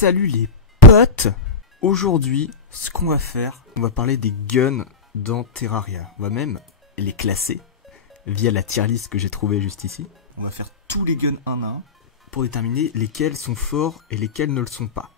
Salut les potes. Aujourd'hui, ce qu'on va faire, on va parler des guns dans Terraria. On va même les classer via la tier list que j'ai trouvée juste ici. On va faire tous les guns un à un pour déterminer lesquels sont forts et lesquels ne le sont pas.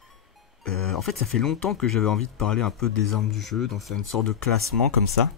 En fait, ça fait longtemps que j'avais envie de parler un peu des armes du jeu, d'en faire une sorte de classement comme ça.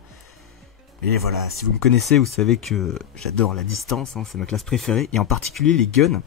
Et voilà, si vous me connaissez, vous savez que j'adore la distance, hein, c'est ma classe préférée, et en particulier les guns.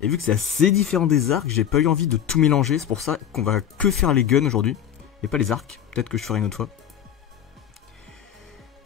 Et vu que c'est assez différent des arcs, j'ai pas eu envie de tout mélanger, c'est pour ça qu'on va que faire les guns aujourd'hui, et pas les arcs, peut-être que je ferai une autre fois.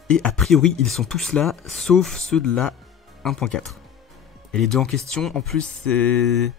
Et a priori, ils sont tous là, sauf ceux de la 1.4. Et les deux en question, en plus, c'est...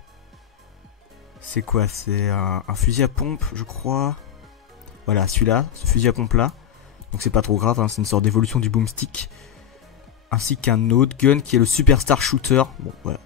C'est quoi? C'est un fusil à pompe, je crois. Voilà, celui-là, ce fusil à pompe là. Donc c'est pas trop grave, hein, c'est une sorte d'évolution du boomstick. Ainsi qu'un autre gun qui est le Superstar Shooter. Bon, voilà.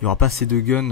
Il n'y aura pas ces deux guns,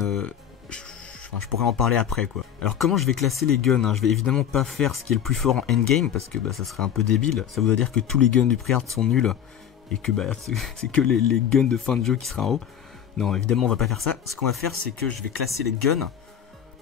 je pourrais en parler après quoi. Alors comment je vais classer les guns, hein? Je vais évidemment pas faire ce qui est le plus fort en endgame, parce que bah, ça serait un peu débile. Ça voudrait dire que tous les guns du Preheart sont nuls, et que bah, c'est que les guns de fin de jeu qui seraient en haut. Non, évidemment on va pas faire ça. Ce qu'on va faire, c'est que je vais classer les guns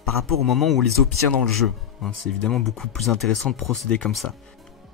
par rapport au moment où on les obtient dans le jeu. Hein, c'est évidemment beaucoup plus intéressant de procéder comme ça.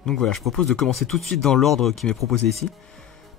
Donc voilà, je propose de commencer tout de suite dans l'ordre qui m'est proposé ici.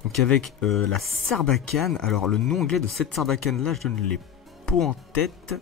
Donc avec la Sarbacane. Alors le nom anglais de cette Sarbacane là, je ne l'ai pas en tête.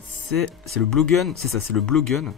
C'est le blowgun, c'est ça, c'est le blowgun.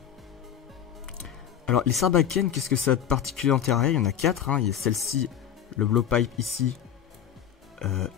Alors les Sarbacanes, qu'est-ce que ça a de particulier en Terraria? Il y en a 4, hein. Il y a celle-ci, le blowpipe ici,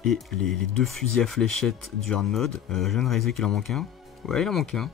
et les deux fusils à fléchettes du hard mode. Je viens de réaliser qu'il en manque un. Ouais, il en manque un.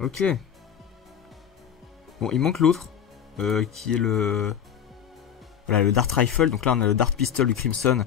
Ok. Bon, il manque l'autre, qui est le... Voilà, le Dart Rifle. Donc là, on a le Dart Pistol du Crimson.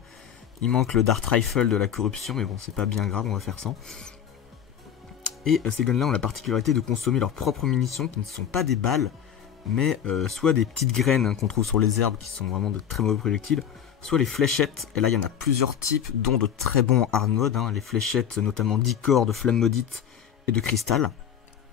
Il manque le Dart Rifle de la corruption, mais bon, c'est pas bien grave, on va faire sans. Et ces guns-là ont la particularité de consommer leurs propres munitions, qui ne sont pas des balles, mais soit des petites graines, hein, qu'on trouve sur les herbes, qui sont vraiment de très mauvais projectiles, soit les fléchettes. Et là, il y en a plusieurs types, dont de très bons en hard mode, hein, les fléchettes notamment d'Icor, de Flamme Maudite et de Cristal,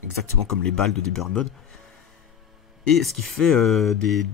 exactement comme les balles de début hard mode. Et ce qui fait des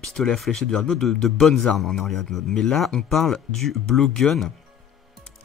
pistolets à fléchettes du hard mode de bonnes armes en early hard mode. Mais là, on parle du blowgun,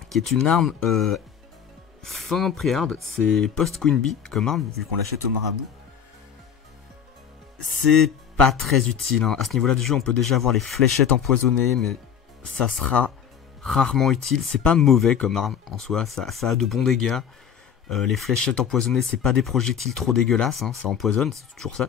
qui est une arme fin pré-hard. C'est post-Queen Bee comme arme, vu qu'on l'achète au marabout. C'est pas très utile, hein. À ce niveau-là du jeu, on peut déjà avoir les fléchettes empoisonnées, mais ça sera rarement utile. C'est pas mauvais comme arme en soi, ça a de bons dégâts. Les fléchettes empoisonnées, c'est pas des projectiles trop dégueulasses, hein, ça empoisonne, c'est toujours ça.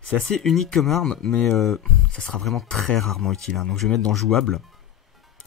C'est assez unique comme arme, mais ça sera vraiment très rarement utile, hein. Donc je vais mettre dans jouable,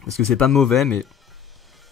parce que c'est pas mauvais, mais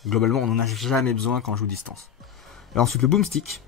globalement on en a jamais besoin quand on joue distance. Alors ensuite le boomstick,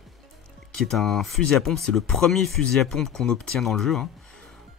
qui est un fusil à pompe, c'est le premier fusil à pompe qu'on obtient dans le jeu, hein.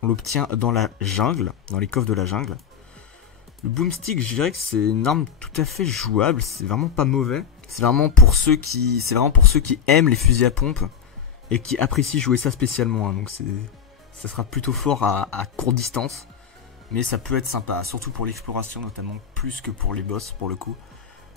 On l'obtient dans la jungle, dans les coffres de la jungle. Le boomstick, je dirais que c'est une arme tout à fait jouable, c'est vraiment pas mauvais. C'est vraiment pour ceux qui aiment les fusils à pompe et qui apprécient jouer ça spécialement, hein. Donc ça sera plutôt fort à courte distance, mais ça peut être sympa, surtout pour l'exploration notamment, plus que pour les boss pour le coup.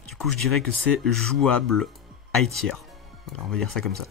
Du coup je dirais que c'est jouable high tier, voilà, on va dire ça comme ça.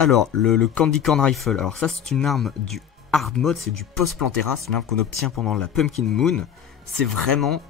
Alors le Candy Corn Rifle, alors ça c'est une arme du hard mode, c'est du post-Plantera, c'est une arme qu'on obtient pendant la Pumpkin Moon. C'est vraiment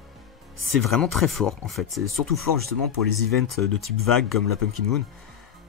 très fort en fait, c'est surtout fort justement pour les events de type vague comme la Pumpkin Moon.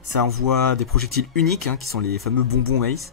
Ça envoie des projectiles uniques, hein, qui sont les fameux bonbons maïs.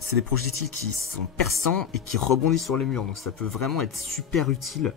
C'est des projectiles qui sont perçants et qui rebondissent sur les murs, donc ça peut vraiment être super utile,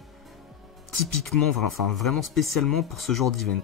typiquement, enfin vraiment spécialement pour ce genre d'event.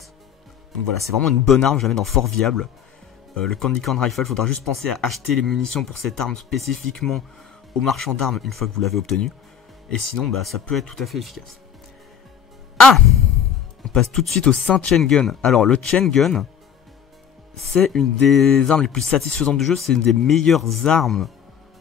Donc voilà, c'est vraiment une bonne arme, je la mets dans fort viable. Le Candy Corn Rifle, faudra juste penser à acheter les munitions pour cette arme spécifiquement au marchand d'armes une fois que vous l'avez obtenue. Et sinon, bah ça peut être tout à fait efficace. Ah! On passe tout de suite au Saint Chain Gun. Alors le Chain Gun, c'est une des armes les plus satisfaisantes du jeu, c'est une des meilleures armes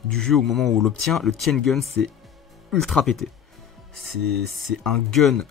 du jeu au moment où on l'obtient. Le Chain Gun, c'est ultra pété. C'est un gun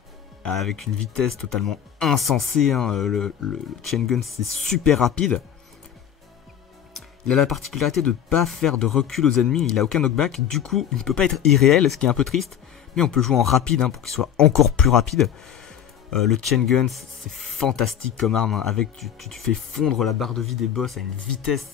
avec une vitesse totalement insensée, hein. Le Chain Gun, c'est super rapide. Il a la particularité de ne pas faire de recul aux ennemis, il a aucun knockback, du coup il ne peut pas être irréel, ce qui est un peu triste, mais on peut jouer en rapide, hein, pour qu'il soit encore plus rapide. Le Chain Gun, c'est fantastique comme arme, hein. Avec tu fais fondre la barre de vie des boss à une vitesse,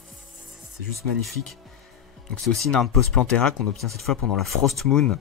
c'est juste magnifique. Donc c'est aussi une arme post-Plantera qu'on obtient cette fois pendant la Frost Moon.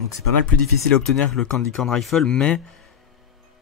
Donc c'est pas mal plus difficile à obtenir que le Candy Corn Rifle, mais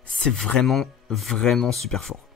c'est vraiment, vraiment super fort.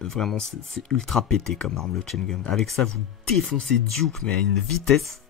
Vraiment, c'est ultra pété comme arme, le chain gun. Avec ça, vous défoncez Duke, mais à une vitesse.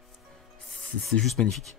C'est juste magnifique.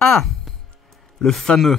Ah, le fameux.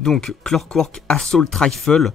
Donc, Clockwork Assault Rifle.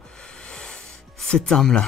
Cette arme-là.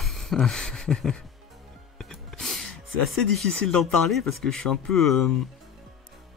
C'est assez difficile d'en parler parce que je suis un peu...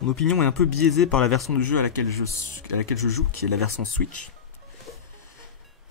mon opinion est un peu biaisée par la version du jeu à laquelle je joue, qui est la version Switch.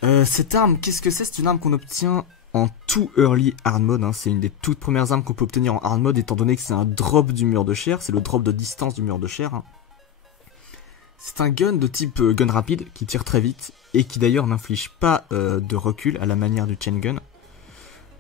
Cette arme, qu'est-ce que c'est? C'est une arme qu'on obtient en tout early hard mode. Hein. C'est une des toutes premières armes qu'on peut obtenir en hard mode, étant donné que c'est un drop du mur de chair. C'est le drop de distance du mur de chair. Hein. C'est un gun de type gun rapide qui tire très vite et qui d'ailleurs n'inflige pas de recul à la manière du chain gun.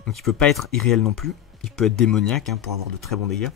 Donc il peut pas être irréel non plus. Il peut être démoniaque hein, pour avoir de très bons dégâts.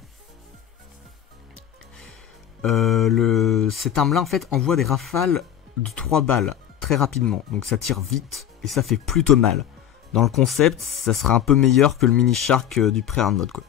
Cette arme là en fait envoie des rafales de 3 balles très rapidement. Donc ça tire vite et ça fait plutôt mal. Dans le concept, ça sera un peu meilleur que le mini shark du pré-hard mode quoi.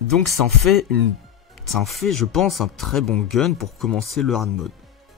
Donc ça en fait, je pense, un très bon gun pour commencer le hard mode.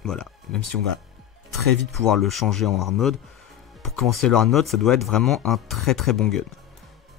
Voilà, même si on va très vite pouvoir le changer en hard mode. Pour commencer le hard mode, ça doit être vraiment un très très bon gun.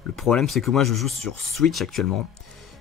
Le problème c'est que moi je joue sur Switch actuellement.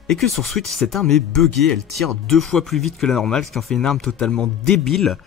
Et que sur Switch cette arme est buggée, elle tire 2 fois plus vite que la normale, ce qui en fait une arme totalement débile,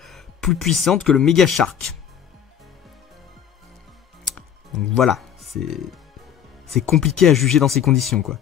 plus puissante que le Mega Shark. Donc voilà, c'est compliqué à juger dans ces conditions quoi.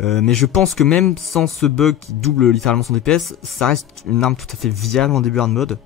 Mais je pense que même sans ce bug qui double littéralement son DPS, ça reste une arme tout à fait viable en début hard mode.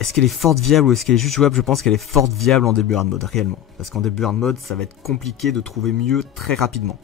Est-ce qu'elle est forte viable ou est-ce qu'elle est juste jouable? Je pense qu'elle est forte viable en début hard mode, réellement. Parce qu'en début hard mode, ça va être compliqué de trouver mieux très rapidement.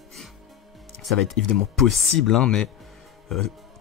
Ça va être évidemment possible, hein, mais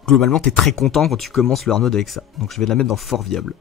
globalement, t'es très content quand tu commences le hard mode avec ça. Donc je vais la mettre dans fort viable.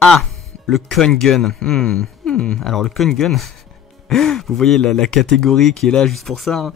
Ah, le coin gun. Alors le coin gun, vous voyez la catégorie qui est là juste pour ça. Hein.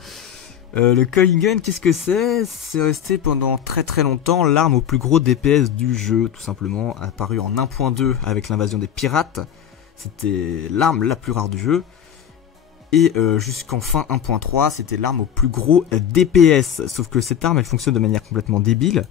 Le coin gun, qu'est-ce que c'est? C'est resté pendant très très longtemps l'arme au plus gros DPS du jeu, tout simplement. Apparu en 1.2 avec l'invasion des pirates. C'était l'arme la plus rare du jeu. Et jusqu'en fin 1.3, c'était l'arme au plus gros DPS. Sauf que cette arme, elle fonctionne de manière complètement débile.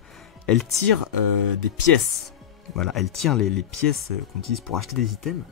Elle tire des pièces. Voilà, elle tire les pièces qu'on utilise pour acheter des items.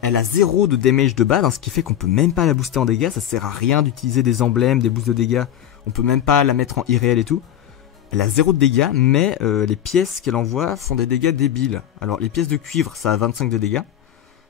Elle a 0 de damage de base, hein, ce qui fait qu'on peut même pas la booster en dégâts. Ça sert à rien d'utiliser des emblèmes, des boosts de dégâts. On peut même pas la mettre en irréel et tout. Elle a 0 de dégâts, mais les pièces qu'elle envoie font des dégâts débiles. Alors les pièces de cuivre, ça a 25 de dégâts.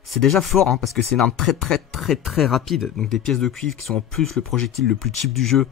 C'est déjà fort, hein, parce que c'est une arme très rapide. Donc des pièces de cuivre qui sont en plus le projectile le plus cheap du jeu.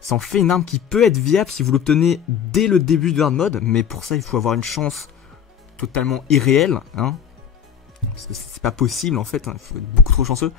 Ça en fait une arme qui peut être viable si vous l'obtenez dès le début de hard mode. Mais pour ça, il faut avoir une chance totalement irréelle. Hein, parce que c'est pas possible en fait, hein, il faut être beaucoup trop chanceux.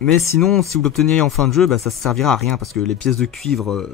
Mais sinon, si vous l'obtenez en fin de jeu, bah, ça servira à rien. Parce que les pièces de cuivre,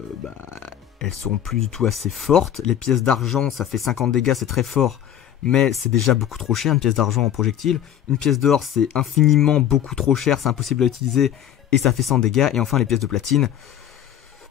elles seront plus du tout assez fortes. Les pièces d'argent, ça fait 50 dégâts, c'est très fort. Mais c'est déjà beaucoup trop cher, une pièce d'argent en projectile. Une pièce d'or, c'est infiniment beaucoup trop cher, c'est impossible à utiliser et ça fait 100 dégâts. Et enfin, les pièces de platine.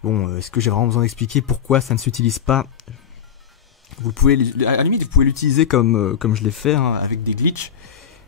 Bon, est-ce que j'ai vraiment besoin d'expliquer pourquoi ça ne s'utilise pas? Vous pouvez, à la limite, vous pouvez l'utiliser comme je l'ai fait, hein, avec des glitches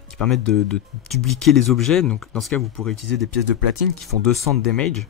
qui permettent de dupliquer les objets. Donc, dans ce cas, vous pourrez utiliser des pièces de platine qui font 200 de damage.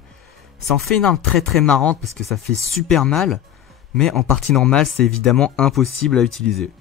Ça en fait une arme très marrante parce que ça fait super mal. Mais en partie normale, c'est évidemment impossible à utiliser.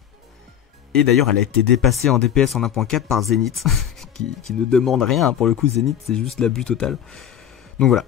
Et d'ailleurs, elle a été dépassée en DPS en 1.4 par Zenith, qui ne demande rien. Hein. Pour le coup, Zenith, c'est juste l'abus total. Donc voilà,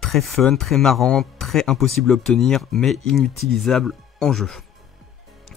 très fun, très marrant, très impossible à obtenir, mais inutilisable en jeu.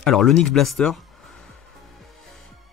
Alors, l'Onyx Blaster.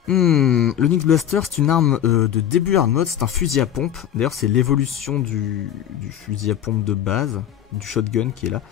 L'Onyx Blaster, c'est une arme de début hard mode, c'est un fusil à pompe. D'ailleurs, c'est l'évolution du fusil à pompe de base, du shotgun qui est là.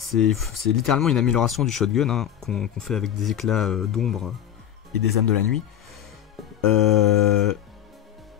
C'est littéralement une amélioration du shotgun, hein, qu'on fait avec des éclats d'ombre et des âmes de la nuit.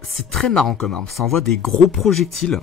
C'est très marrant comme arme. Ça envoie des gros projectiles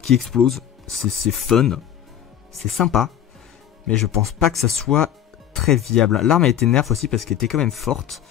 qui explosent. C'est fun. C'est sympa. Mais je pense pas que ça soit très viable. L'arme a été nerf aussi parce qu'elle était quand même forte.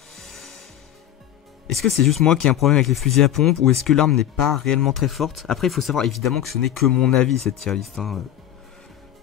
Est-ce que c'est juste moi qui ai un problème avec les fusils à pompe ou est-ce que l'arme n'est pas réellement très forte? Après, il faut savoir évidemment que ce n'est que mon avis cette tier list. Hein.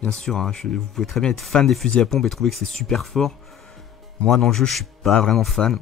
Bien sûr, hein, vous pouvez très bien être fan des fusils à pompe et trouver que c'est super fort. Moi, dans le jeu, je suis pas vraiment fan.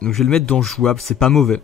Donc, je vais le mettre dans jouable. C'est pas mauvais.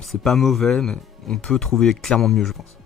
C'est pas mauvais, mais on peut trouver clairement mieux, je pense.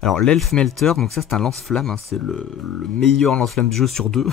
Alors, l'Elf Melter, donc ça, c'est un lance-flamme. Hein, c'est le meilleur lance-flamme du jeu sur 2.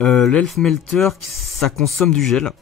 L'Elf Melter, ça consomme du gel.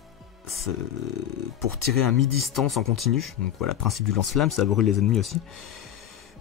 Pour tirer à mi-distance en continu. Donc voilà, principe du lance-flamme, ça brûle les ennemis aussi.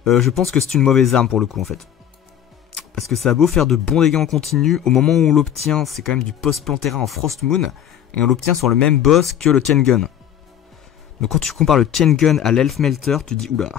Je pense que c'est une mauvaise arme pour le coup en fait. Parce que ça a beau faire de bons dégâts en continu, au moment où on l'obtient, c'est quand même du post-plantera en Frost Moon. Et on l'obtient sur le même boss que le Chain Gun. Donc quand tu compares le Chain Gun à l'Elf Melter, tu dis oula.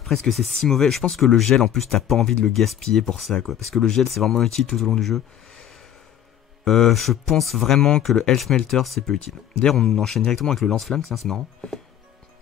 Après, est-ce que c'est si mauvais? Je pense que le gel, en plus, t'as pas envie de le gaspiller pour ça, quoi. Parce que le gel, c'est vraiment utile tout au long du jeu. Je pense vraiment que le Elf Melter, c'est peu utile. D'ailleurs, on enchaîne directement avec le lance-flamme, tiens, c'est marrant.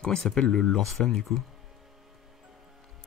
Comment il s'appelle le lance-flamme, du coup?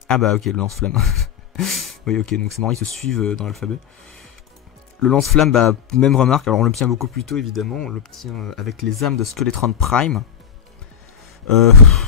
Ah bah, ok, le lance-flamme. Oui, ok, donc c'est marrant, ils se suivent dans l'alphabet. Le lance-flamme, bah, même remarque. Alors, on l'obtient beaucoup plus tôt, évidemment. On l'obtient avec les âmes de Skeletron Prime.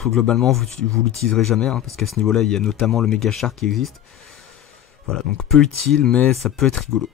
Globalement, vous l'utiliserez jamais, hein, parce qu'à ce niveau-là, il y a notamment le Mega Shark qui existe. Voilà, donc peu utile, mais ça peut être rigolo.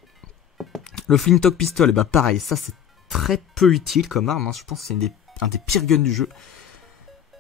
Le Flintock Pistol, et bah pareil, ça c'est très peu utile comme arme, hein. Je pense que c'est un des pires guns du jeu.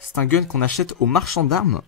C'est un gun qu'on achète au marchand d'armes,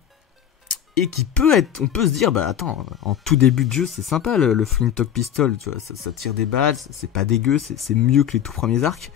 et qui peut être, on peut se dire, bah attends, en tout début de jeu, c'est sympa le Flintock Pistol, tu vois, ça tire des balles, c'est pas dégueu, c'est mieux que les tout premiers arcs.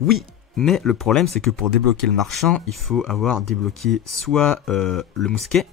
Oui, mais le problème c'est que pour débloquer le marchand, il faut avoir débloqué soit le mousquet,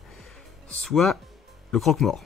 soit le croque-mort.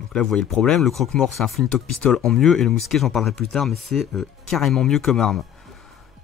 Donc là vous voyez le problème, le croque-mort c'est un Flintock Pistol en mieux, et le mousquet j'en parlerai plus tard, mais c'est carrément mieux comme arme.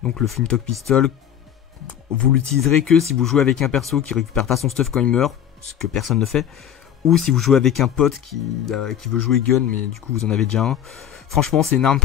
Donc le Flintock Pistol, vous l'utiliserez que si vous jouez avec un perso qui récupère pas son stuff quand il meurt, ce que personne ne fait, ou si vous jouez avec un pote qui veut jouer gun, mais du coup vous en avez déjà un. Franchement c'est une arme,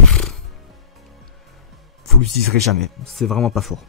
vous l'utiliserez jamais, c'est vraiment pas fort.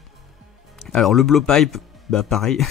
Alors le blowpipe, bah pareil.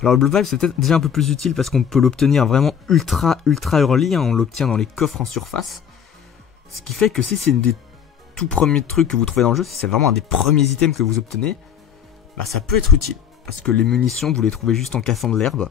Alors le blowpipe c'est peut-être déjà un peu plus utile parce qu'on peut l'obtenir vraiment ultra early, hein, on l'obtient dans les coffres en surface. Ce qui fait que si c'est une des tout premiers trucs que vous trouvez dans le jeu, si c'est vraiment un des premiers items que vous obtenez, bah ça peut être utile. Parce que les munitions vous les trouvez juste en cassant de l'herbe.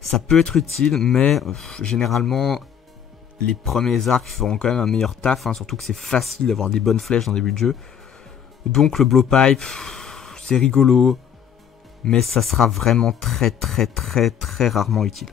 Ça peut être utile, mais généralement les premiers arcs feront quand même un meilleur taf, hein, surtout que c'est facile d'avoir des bonnes flèches dans le début de jeu. Donc le blowpipe, c'est rigolo, mais ça sera vraiment très rarement utile.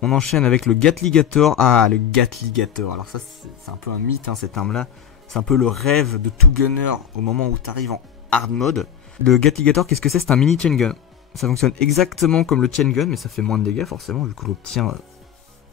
On enchaîne avec le Gatligator. Ah, le Gatligator. Alors ça, c'est un peu un mythe, hein, cette arme-là. C'est un peu le rêve de tout gunner au moment où tu arrives en hard mode. Le Gatligator, qu'est-ce que c'est? C'est un mini chain gun. Ça fonctionne exactement comme le chain gun, mais ça fait moins de dégâts forcément, vu qu'on l'obtient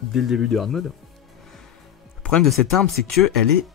dès le début du hard mode. Le problème de cette arme, c'est qu'elle est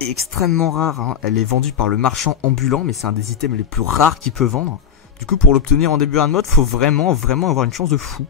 extrêmement rare, hein. Elle est vendue par le marchand ambulant, mais c'est un des items les plus rares qu'il peut vendre. Du coup, pour l'obtenir en début hard mode, faut vraiment avoir une chance de fou.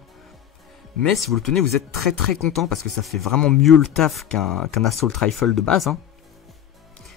Mais si vous l'obtenez, vous êtes très content parce que ça fait vraiment mieux le taf qu'un Assault Rifle de base, hein.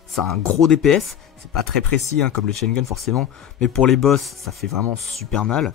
Ça a un gros DPS, c'est pas très précis, hein, comme le chain gun forcément, mais pour les boss, ça fait vraiment super mal.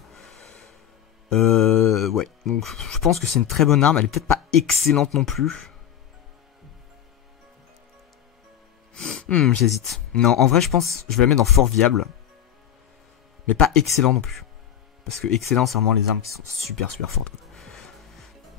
Ouais, donc je pense que c'est une très bonne arme, elle est peut-être pas excellente non plus. J'hésite. Non, en vrai, je pense je vais la mettre dans fort viable. Mais pas excellent non plus. Parce que excellent, c'est vraiment les armes qui sont super fortes, quoi.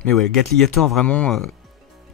Mais ouais, Gatligator, vraiment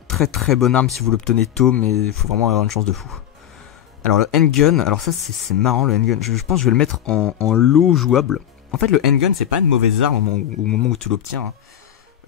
très bonne arme si vous l'obtenez tôt, mais il faut vraiment avoir une chance de fou. Alors le handgun, alors ça c'est marrant le handgun, je pense que je vais le mettre en low jouable. En fait le handgun c'est pas une mauvaise arme au moment où tu l'obtiens,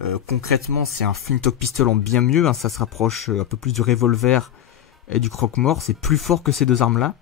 hein. Concrètement c'est un Flintock Pistol en bien mieux, hein, ça se rapproche un peu plus du revolver et du croque-mort, c'est plus fort que ces deux armes là.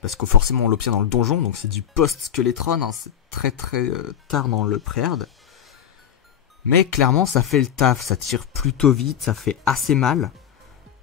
Parce que forcément on l'obtient dans le donjon, donc c'est du post-Skeletron, hein, c'est très tard dans le pré-hard. Mais clairement ça fait le taf, ça tire plutôt vite, ça fait assez mal.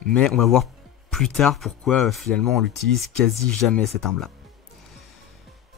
Mais on va voir plus tard pourquoi finalement on l'utilise quasi jamais cette arme là.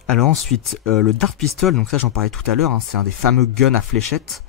Alors ensuite le Dart Pistol, donc ça j'en parlais tout à l'heure, hein, c'est un des fameux guns à fléchettes.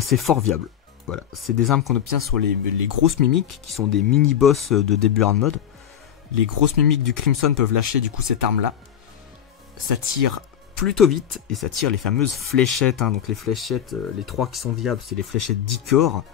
C'est fort viable. Voilà, c'est des armes qu'on obtient sur les grosses mimiques qui sont des mini boss de début hard mode. Les grosses mimiques du Crimson peuvent lâcher du coup cette arme là. Ça tire plutôt vite et ça tire les fameuses fléchettes, hein. Donc les fléchettes, les trois qui sont viables, c'est les fléchettes d'Icor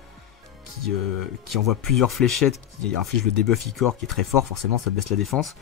qui envoient plusieurs fléchettes qui infligent le debuff Icor qui est très fort, forcément ça baisse la défense.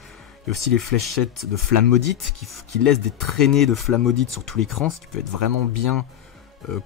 Il y a aussi les fléchettes de flamme maudite qui laissent des traînées de flamme maudite sur tout l'écran, ce qui peut être vraiment bien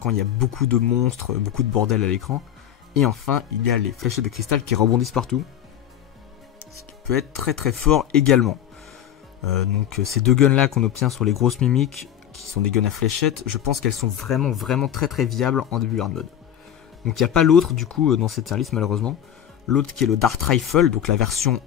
quand il y a beaucoup de monstres, beaucoup de bordel à l'écran. Et enfin il y a les fléchettes de cristal qui rebondissent partout, ce qui peut être très fort également. Donc ces deux guns là qu'on obtient sur les grosses mimiques, qui sont des guns à fléchettes, je pense qu'elles sont vraiment très viables en début hard mode. Donc il n'y a pas l'autre du coup dans cette tier list malheureusement. L'autre qui est le Dart Rifle, donc la version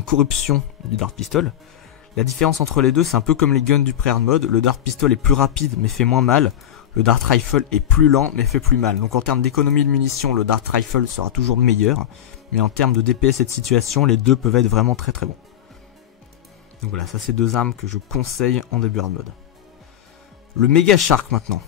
corruption du Dart Pistol. La différence entre les deux, c'est un peu comme les guns du pré-hard mode. Le Dart Pistol est plus rapide mais fait moins mal. Le Dart Rifle est plus lent mais fait plus mal. Donc en termes d'économie de munitions, le Dart Rifle sera toujours meilleur. Mais en termes de DPS et de situation, les deux peuvent être vraiment très très bons. Donc voilà, ça c'est deux armes que je conseille en début hard mode. Le Mega Shark maintenant.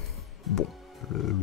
Bon, le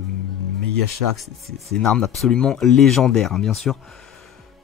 Mega Shark c'est une arme absolument légendaire, hein, bien sûr.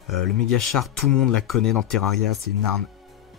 Le Mega Shark, tout le monde la connaît dans Terraria. C'est une arme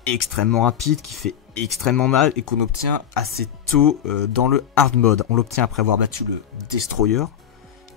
extrêmement rapide qui fait extrêmement mal et qu'on obtient assez tôt dans le hard mode. On l'obtient après avoir battu le Destroyer,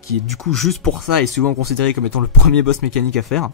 qui est du coup juste pour ça et souvent considéré comme étant le premier boss mécanique à faire.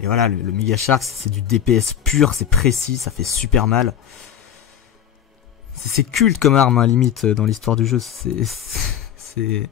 Et voilà, le Mega Shark c'est du DPS pur, c'est précis, ça fait super mal. C'est culte comme arme, hein, limite, dans l'histoire du jeu. C'est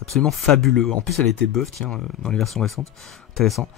absolument fabuleux. En plus, elle a été buff, tiens, dans les versions récentes. Intéressant.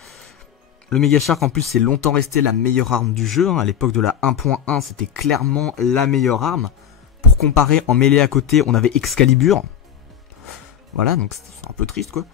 Le Mega Shark, en plus, c'est longtemps resté la meilleure arme du jeu. Hein. À l'époque de la 1.1, c'était clairement la meilleure arme. Pour comparer, en mêlée à côté, on avait Excalibur. Voilà, donc c'est un peu triste, quoi.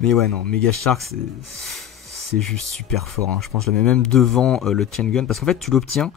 Mais ouais, non, Mega Shark, c'est juste super fort. Hein. Je pense que je la mets même devant le Chain Gun. Parce qu'en fait, tu l'obtiens.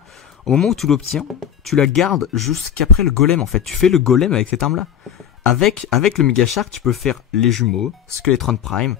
Au moment où tu l'obtiens, tu la gardes jusqu'après le golem, en fait. Tu fais le golem avec cette arme-là. Avec le Mega Shark, tu peux faire les jumeaux, Skeletron Prime,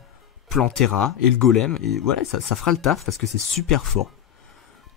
Plantera et le golem. Et voilà, ça fera le taf parce que c'est super fort.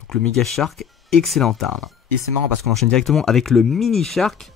Donc le Mega Shark, excellente arme. Et c'est marrant parce qu'on enchaîne directement avec le Mini Shark,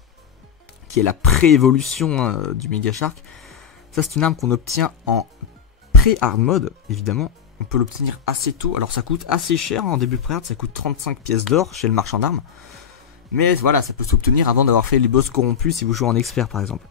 qui est la pré-évolution du Mega Shark. Ça, c'est une arme qu'on obtient en pré-hard mode, évidemment. On peut l'obtenir assez tôt. Alors, ça coûte assez cher en début pré-hard. Ça coûte 35 pièces d'or chez le marchand d'armes. Mais voilà, ça peut s'obtenir avant d'avoir fait les boss corrompus si vous jouez en expert, par exemple.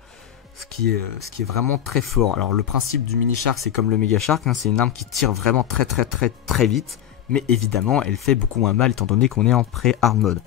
Ce qui est vraiment très fort. Alors, le principe du Mini Shark, c'est comme le Mega Shark. Hein, c'est une arme qui tire vraiment très vite. Mais évidemment, elle fait beaucoup moins mal étant donné qu'on est en pré-hard mode.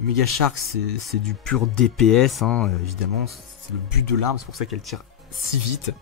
Le Mega Shark, c'est du pur DPS, hein, évidemment. C'est le but de l'arme. C'est pour ça qu'elle tire si vite.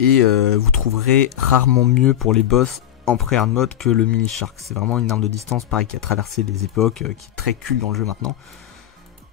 Et vous trouverez rarement mieux pour les boss en pré-hard mode que le Mini Shark. C'est vraiment une arme de distance, pareil, qui a traversé les époques, qui est très culte dans le jeu maintenant.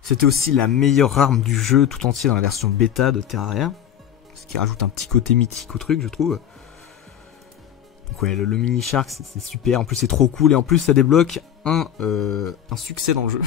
C'était aussi la meilleure arme du jeu tout entier dans la version bêta de Terraria. Ce qui rajoute un petit côté mythique au truc, je trouve. Donc ouais, le Mini Shark, c'est super. En plus, c'est trop cool. Et en plus, ça débloque un succès dans le jeu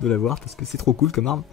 de l'avoir, parce que c'est trop cool comme arme.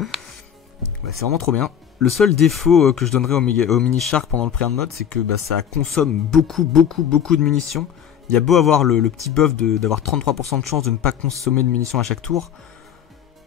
Ouais, c'est vraiment trop bien. Le seul défaut que je donnerais au Mini Shark pendant le pré-hard mode, c'est que ça consomme beaucoup de munitions. Il y a beau avoir le petit buff d'avoir 33% de chance de ne pas consommer de munitions à chaque tour.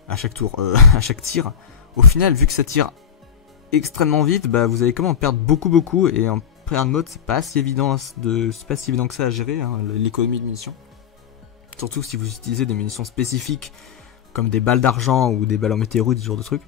À chaque tir. Au final, vu que ça tire extrêmement vite, vous allez quand même en perdre beaucoup. Et en pré-hard mode, c'est pas si évident que ça à gérer, hein, l'économie de munitions. Surtout si vous utilisez des munitions spécifiques, comme des balles d'argent ou des balles en météorite, ce genre de trucs.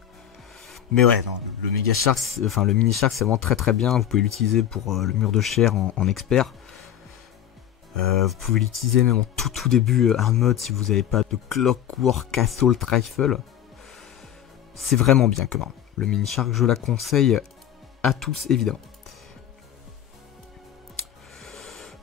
Mais ouais, non, le Mega Shark, enfin le Mini Shark, c'est vraiment très bien. Vous pouvez l'utiliser pour le mur de chair en expert. Vous pouvez l'utiliser même en tout début hard mode si vous n'avez pas de Clockwork Assault Rifle. C'est vraiment bien comme arme. Le Mini Shark, je la conseille à tous, évidemment.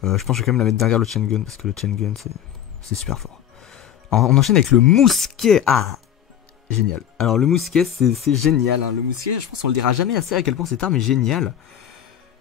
Je pense que je vais quand même la mettre derrière le Chain Gun parce que le Chain Gun, c'est super fort. Alors, on enchaîne avec le mousquet. Ah, génial. Alors le mousquet, c'est génial. Hein. Le mousquet, je pense qu'on le dira jamais assez à quel point cette arme est géniale.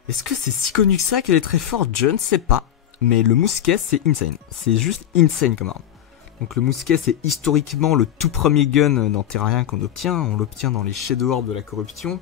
Est-ce que c'est si connu que ça qu'elle est très forte? Je ne sais pas. Mais le mousquet, c'est insane. C'est juste insane comme arme. Donc le mousquet, c'est historiquement le tout premier gun dans Terraria qu'on obtient. On l'obtient dans les Shadow Orb de la corruption.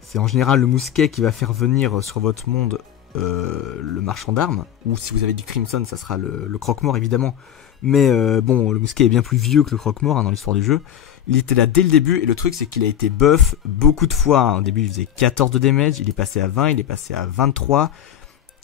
C'est en général le mousquet qui va faire venir sur votre monde le marchand d'armes. Ou si vous avez du Crimson, ça sera le croque-mort évidemment. Mais bon, le mousquet est bien plus vieux que le croque-mort hein, dans l'histoire du jeu. Il était là dès le début et le truc c'est qu'il a été buff beaucoup de fois. Hein. Au début il faisait 14 de damage, il est passé à 20, il est passé à 23.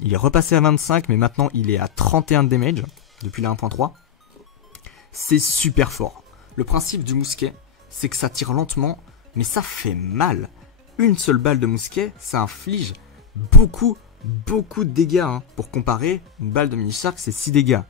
Il est repassé à 25 mais maintenant il est à 31 de damage depuis la 1.3. C'est super fort. Le principe du mousquet c'est que ça tire lentement mais ça fait mal. Une seule balle de mousquet ça inflige beaucoup de dégâts. Hein. Pour comparer, une balle de Mini Shark c'est 6 dégâts.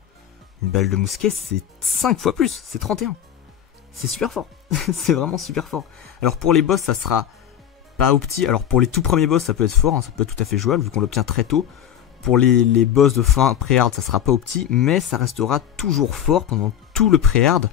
Une balle de mousquet, c'est 5 fois plus, c'est 31. C'est super fort, c'est vraiment super fort. Alors pour les boss, ça sera pas opti. Alors pour les tout premiers boss, ça peut être fort, hein, ça peut être tout à fait jouable, vu qu'on l'obtient très tôt. Pour les boss de fin pré-hard, ça sera pas opti, mais ça restera toujours fort pendant tout le pré-hard,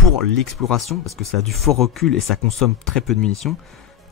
pour l'exploration, parce que ça a du fort recul et ça consomme très peu de munitions,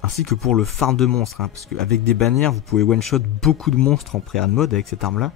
ainsi que pour le farm de monstres, hein, parce qu'avec des bannières, vous pouvez one-shot beaucoup de monstres en pré-hard mode avec cette arme-là.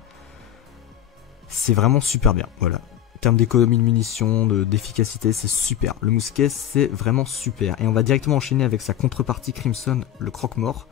C'est vraiment super bien, voilà. En termes d'économie de munitions, d'efficacité, c'est super. Le mousquet, c'est vraiment super. Et on va directement enchaîner avec sa contrepartie Crimson, le croque-mort,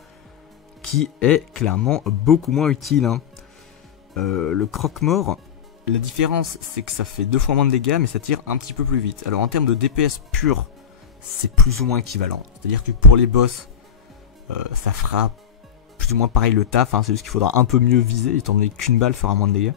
qui est clairement beaucoup moins utile, hein. Le croque-mort, la différence, c'est que ça fait 2 fois moins de dégâts, mais ça tire un petit peu plus vite. Alors en termes de DPS pur, c'est plus ou moins équivalent. C'est-à-dire que pour les boss, ça fera plus ou moins pareil le taf, hein. C'est juste qu'il faudra un peu mieux viser, étant donné qu'une balle fera moins de dégâts.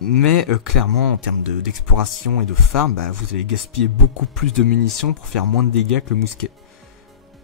Mais clairement, en termes d'exploration et de farm, bah, vous allez gaspiller beaucoup plus de munitions pour faire moins de dégâts que le mousquet.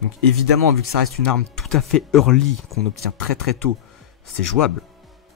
Donc évidemment, vu que ça reste une arme tout à fait early, qu'on obtient très très tôt, c'est jouable.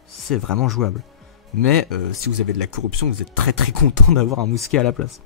C'est vraiment jouable. Mais si vous avez de la corruption, vous êtes très très content d'avoir un mousquet à la place.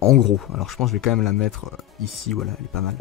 En gros, alors je pense que je vais quand même la mettre ici, voilà, elle est pas mal.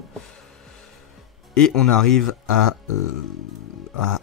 Et on arrive à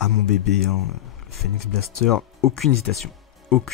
mon bébé, hein, le Phoenix Blaster. Aucune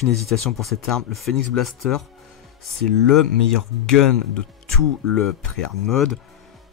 hésitation pour cette arme. Le Phoenix Blaster, c'est le meilleur gun de tout le pré-hard mode.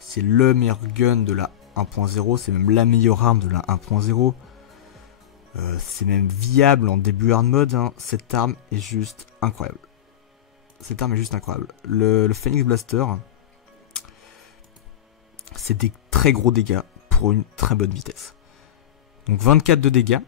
C'est le meilleur gun de la 1.0, c'est même la meilleure arme de la 1.0. C'est même viable en début hard mode, hein. Cette arme est juste incroyable. Cette arme est juste incroyable. Le Phoenix Blaster, c'est des très gros dégâts pour une très bonne vitesse. Donc 24 de dégâts,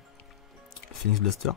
le Phoenix Blaster,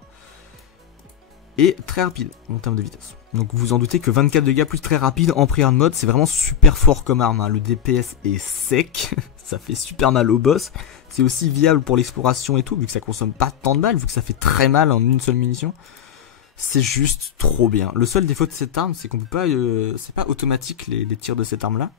et très rapide en termes de vitesse. Donc vous vous en doutez que 24 dégâts plus très rapide en pré-hard mode, c'est vraiment super fort comme arme, hein. Le DPS est sec, ça fait super mal au boss. C'est aussi viable pour l'exploration et tout, vu que ça consomme pas tant de balles, vu que ça fait très mal en une seule munition. C'est juste trop bien. Le seul défaut de cette arme, c'est qu'on peut pas, c'est pas automatique les tirs de cette arme là.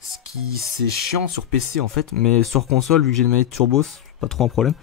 Ce qui c'est chiant sur PC en fait, mais sur console, vu que j'ai une manette turbo, c'est pas trop un problème.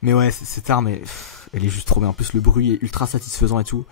Mais ouais, cette arme, elle est juste trop bien. En plus, le bruit est ultra satisfaisant et tout.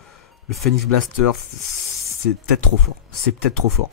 Le Phoenix Blaster, c'est peut-être trop fort. C'est peut-être trop fort.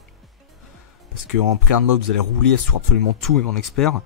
Parce qu'en pré-hard mode, vous allez rouler sur absolument tout, même en expert.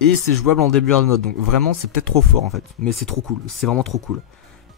Et c'est jouable en début hard mode. Donc vraiment, c'est peut-être trop fort en fait. Mais c'est trop cool. C'est vraiment trop cool.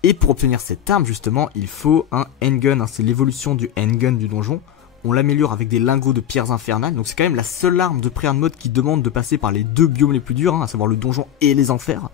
Et pour obtenir cette arme, justement, il faut un handgun, hein. C'est l'évolution du handgun du donjon. On l'améliore avec des lingots de pierres infernales. Donc c'est quand même la seule arme de pré-hard mode qui demande de passer par les 2 biomes les plus durs, hein, à savoir le donjon et les enfers.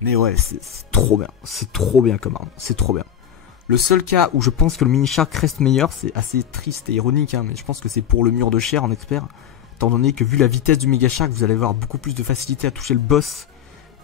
Mais ouais, c'est trop bien. C'est trop bien comme arme. C'est trop bien. Le seul cas où je pense que le mini-shark reste meilleur, c'est assez triste et ironique, hein, mais je pense que c'est pour le mur de chair en expert. Étant donné que vu la vitesse du méga shark, vous allez avoir beaucoup plus de facilité à toucher le boss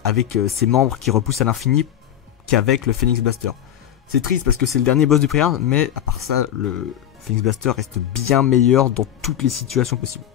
avec ses membres qui repoussent à l'infini qu'avec le Phoenix Blaster. C'est triste parce que c'est le dernier boss du pré-hard, mais à part ça, le Phoenix Blaster reste bien meilleur dans toutes les situations possibles.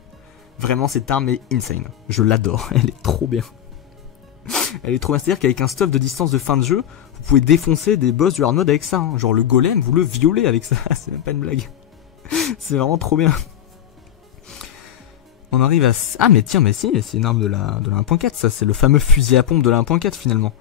Vraiment, cette arme est insane. Je l'adore, elle est trop bien. Elle est trop bien, c'est-à-dire qu'avec un stuff de distance de fin de jeu, vous pouvez défoncer des boss du hard mode avec ça, hein. Genre le golem, vous le violez avec ça, c'est même pas une blague. C'est vraiment trop bien. On arrive à... Ah mais tiens, mais si, c'est une arme de la 1.4, ça, c'est le fameux fusil à pompe de la 1.4 finalement.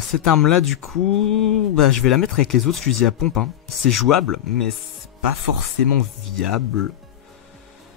Cette arme-là, du coup, bah, je vais la mettre avec les autres fusils à pompe, hein. C'est jouable, mais c'est pas forcément viable.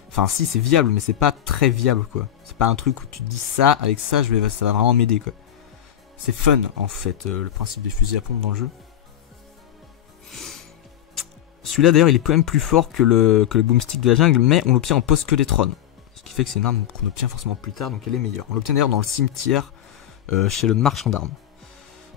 Enfin si, c'est viable, mais c'est pas très viable, quoi. C'est pas un truc où tu te dis ça, avec ça, ça va vraiment m'aider, quoi. C'est fun, en fait, le principe des fusils à pompe dans le jeu. Celui-là, d'ailleurs, il est quand même plus fort que le boomstick de la jungle, mais on l'obtient en post-skeletron. Ce qui fait que c'est une arme qu'on obtient forcément plus tard, donc elle est meilleure. On l'obtient d'ailleurs dans le cimetière, chez le marchand d'armes.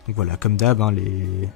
Donc voilà, comme d'hab, hein, les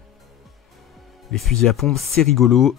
fusils à pompe, c'est rigolo,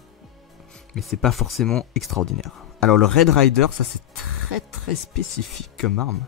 mais c'est pas forcément extraordinaire. Alors le Red Rider, ça c'est très très spécifique comme arme.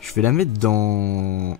Je vais la mettre dans...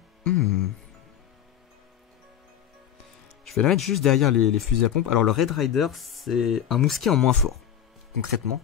Je vais la mettre juste derrière les fusils à pompe. Alors le Red Rider, c'est un mousquet en moins fort, concrètement.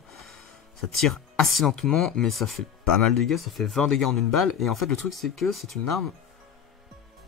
Ça tire assez lentement, mais ça fait pas mal de dégâts, ça fait 20 dégâts en une balle. Et en fait le truc c'est que c'est une arme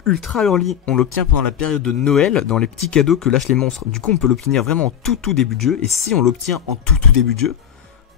ultra early. On l'obtient pendant la période de Noël, dans les petits cadeaux que lâchent les monstres. Du coup on peut l'obtenir vraiment en tout début de jeu. Et si on l'obtient en tout début de jeu,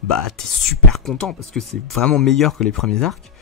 bah t'es super content parce que c'est vraiment meilleur que les premiers arcs.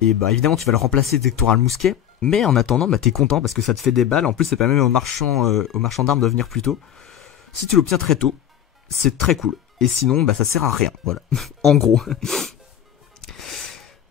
Et bah évidemment tu vas le remplacer dès que tu auras le mousquet. Mais en attendant bah t'es content parce que ça te fait des balles. En plus ça permet au marchand d'armes de venir plus tôt. Si tu l'obtiens très tôt, c'est très cool. Et sinon bah ça sert à rien, voilà. En gros.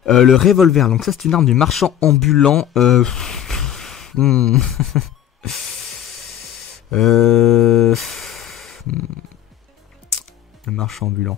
Le revolver, donc ça c'est une arme du marchand ambulant. Le marchand ambulant.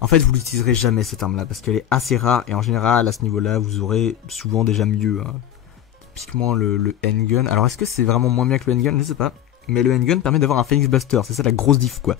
En fait, vous l'utiliserez jamais cette arme-là parce qu'elle est assez rare et en général, à ce niveau-là, vous aurez souvent déjà mieux. Hein. Typiquement le handgun. Alors, est-ce que c'est vraiment moins bien que le handgun? Je sais pas. Mais le handgun permet d'avoir un Phoenix Blaster. C'est ça la grosse diff, quoi.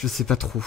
Je sais pas trop.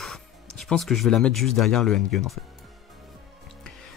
Je pense que je vais la mettre juste derrière le handgun, en fait.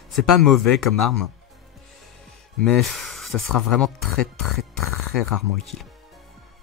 C'est pas mauvais comme arme. Mais ça sera vraiment très rarement utile.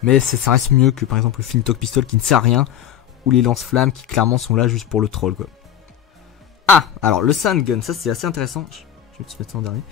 Mais ça reste mieux que par exemple le Flintock Pistol qui ne sert à rien. Ou les lance-flammes qui clairement sont là juste pour le troll, quoi. Ah, alors le Sandgun, ça c'est assez intéressant. Je vais te mettre ça en dernier.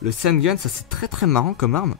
Le Sandgun, ça c'est très marrant comme arme.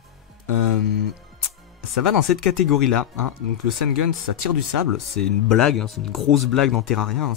Ça va dans cette catégorie-là. Hein. Donc le Sandgun, ça tire du sable. C'est une blague, hein. C'est une grosse blague dans Terraria. Hein.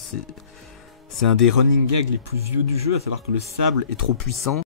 C'est un des running gags les plus vieux du jeu, à savoir que le sable est trop puissant.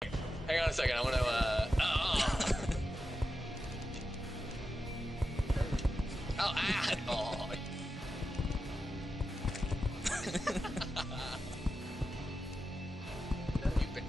Hang on a second, I wanna,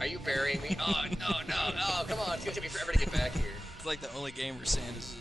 Are you burying me? Oh, no, come on, it's gonna take me forever to get back here. It's like the only game where sand is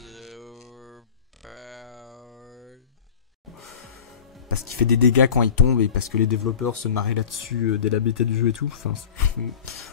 Parce qu'il fait des dégâts quand il tombe et parce que les développeurs se marraient là-dessus dès la bêta du jeu et tout. Enfin,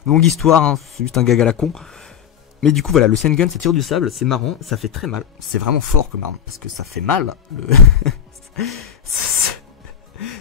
longue histoire, hein, c'est juste un gag à la con. Mais du coup, voilà, le Sandgun, ça tire du sable, c'est marrant, ça fait très mal. C'est vraiment fort comme arme, parce que ça fait mal. Ça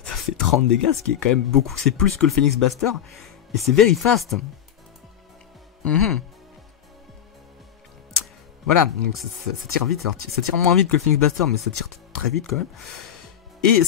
fait 30 dégâts, ce qui est quand même beaucoup. C'est plus que le Phoenix Blaster. Et c'est very fast. Voilà, donc ça tire vite. Alors, ça tire moins vite que le Phoenix Blaster, mais ça tire très vite quand même. Et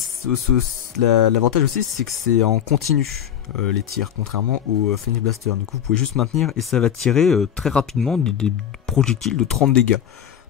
l'avantage aussi, c'est que c'est en continu, les tirs, contrairement au Phoenix Blaster. Du coup, vous pouvez juste maintenir et ça va tirer très rapidement des projectiles de 30 dégâts.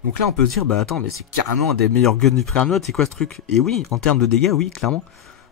Donc là, on peut se dire, bah attends, mais c'est carrément un des meilleurs guns du pré-mode, c'est quoi ce truc? Et oui, en termes de dégâts, oui, clairement.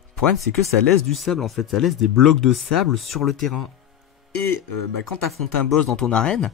Le problème, c'est que ça laisse du sable, en fait. Ça laisse des blocs de sable sur le terrain. Et quand tu affrontes un boss dans ton arène,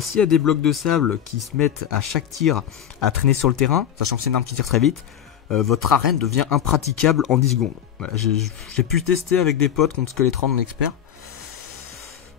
s'il y a des blocs de sable qui se mettent à chaque tir à traîner sur le terrain, sachant que c'est une arme qui tire très vite, votre arène devient impraticable en 10 secondes. Voilà, j'ai pu tester avec des potes contre Skeletron en expert.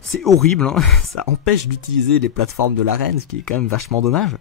C'est horrible, hein. Ça empêche d'utiliser les plateformes de l'arène, ce qui est quand même vachement dommage.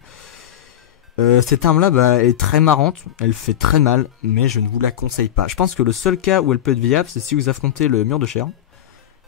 Cette arme-là est très marrante, elle fait très mal, mais je ne vous la conseille pas. Je pense que le seul cas où elle peut être viable, c'est si vous affrontez le mur de chair.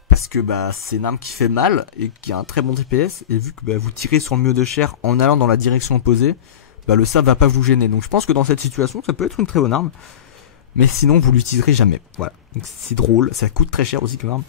Parce que c'est une arme qui fait mal et qui a un très bon TPS, et vu que vous tirez sur le mur de chair en allant dans la direction opposée, le sable va pas vous gêner. Donc je pense que dans cette situation, ça peut être une très bonne arme. Mais sinon, vous l'utiliserez jamais. Voilà. Donc c'est drôle, ça coûte très cher aussi comme arme.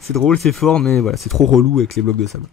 C'est drôle, c'est fort, mais voilà, c'est trop relou avec les blocs de sable.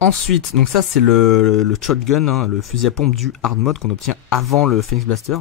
Ensuite, donc ça c'est le shotgun, hein, le fusil à pompe du hard mode qu'on obtient avant le Phoenix Blaster.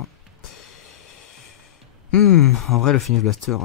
En vrai, le Phoenix Blaster,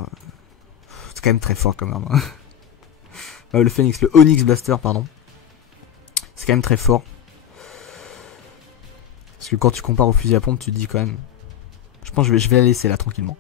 c'est quand même très fort comme arme. Hein. Le Onyx Blaster, pardon. C'est quand même très fort. Parce que quand tu compares au fusil à pompe, tu te dis quand même... Je pense que je vais la laisser là, tranquillement.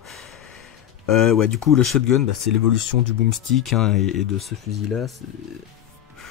Ouais, du coup, le shotgun, c'est l'évolution du boomstick, hein, et de ce fusil-là.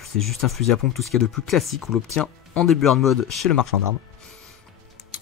C'est juste un fusil à pompe, tout ce qu'il y a de plus classique. On l'obtient en début hard mode chez le marchand d'armes.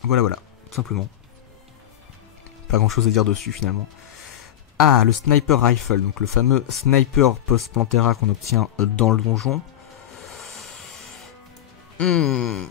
Voilà, tout simplement. Pas grand-chose à dire dessus, finalement. Ah, le Sniper Rifle, donc le fameux Sniper Post-Plantera qu'on obtient dans le donjon. Je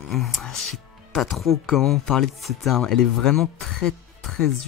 sais pas trop comment parler de cette arme. Elle est vraiment très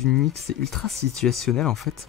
unique. C'est ultra situationnel en fait.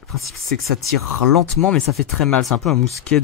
Le principe c'est que ça tire lentement mais ça fait très mal. C'est un peu un mousquet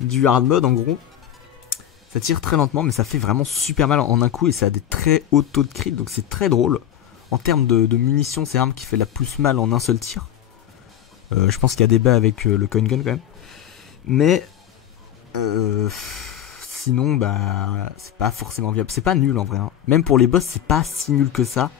du hard mode en gros. Ça tire très lentement mais ça fait vraiment super mal en un coup. Et ça a des très hauts taux de crit. Donc c'est très drôle. En termes de munitions, c'est l'arme qui fait la plus mal en un seul tir. Je pense qu'il y a débat avec le coin gun quand même. Mais... sinon, c'est pas forcément viable. C'est pas nul en vrai. Hein. Même pour les boss, c'est pas si nul que ça.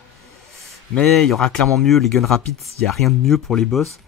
Mais il y aura clairement mieux. Les guns rapides, il y a rien de mieux pour les boss.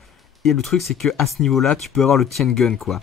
Et le truc, c'est que à ce niveau-là, tu peux avoir le chain gun, quoi.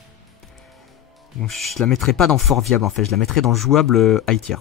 Donc, je la mettrai pas dans fort viable en fait. Je la mettrai dans jouable high tier.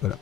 Voilà.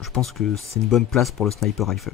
Je pense que c'est une bonne place pour le sniper rifle.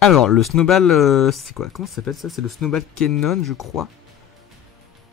Alors, le snowball, c'est quoi? Comment ça s'appelle ça? C'est le snowball cannon, je crois.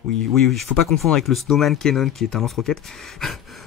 Oui, il faut pas confondre avec le Snowman Cannon qui est un lance-roquette.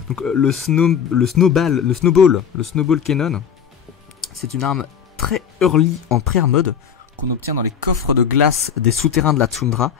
Donc le Snowball Cannon, c'est une arme très early en pré-hard mode qu'on obtient dans les coffres de glace des souterrains de la toundra.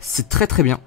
C'est très bien.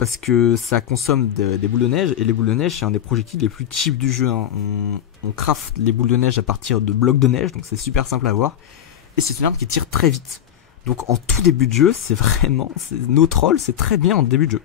parce que ça consomme des boules de neige, et les boules de neige c'est un des projectiles les plus cheap du jeu, hein. On craft les boules de neige à partir de blocs de neige, donc c'est super simple à avoir, et c'est une arme qui tire très vite. Donc en tout début de jeu, c'est vraiment, no troll, c'est très bien en début de jeu.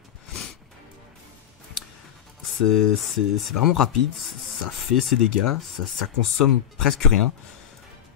C'est vraiment rapide, ça fait ses dégâts, ça consomme presque rien.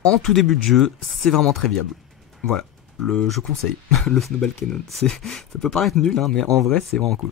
En tout début de jeu, c'est vraiment très viable. Voilà, je conseille le Snowball Cannon. Ça peut paraître nul, hein, mais en vrai, c'est vraiment cool.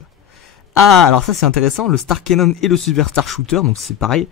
Ah, alors ça c'est intéressant, le Star Cannon et le Super Star Shooter, donc c'est pareil.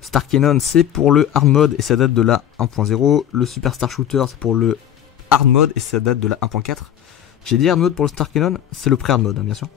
Star Cannon c'est pour le hard mode et ça date de la 1.0. Le Super Star Shooter c'est pour le hard mode et ça date de la 1.4. J'ai dit hard mode pour le Star Cannon, c'est le pré-hard mode, hein, bien sûr.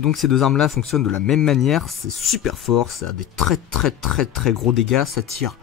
Donc ces deux armes là fonctionnent de la même manière, c'est super fort, ça a des très gros dégâts, ça tire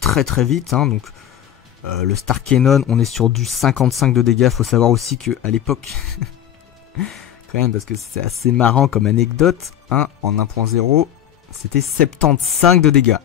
très vite, hein, donc le Star Cannon on est sur du 55 de dégâts, faut savoir aussi que à l'époque, quand même parce que c'est assez marrant comme anecdote, hein, en 1.0 c'était 75 de dégâts.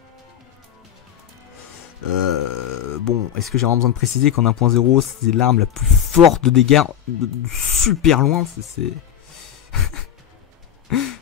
Bon, est-ce que j'ai vraiment besoin de préciser qu'en 1.0 c'est l'arme la plus forte de dégâts, de super loin, c'est...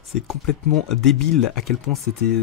C'est complètement débile à quel point c'était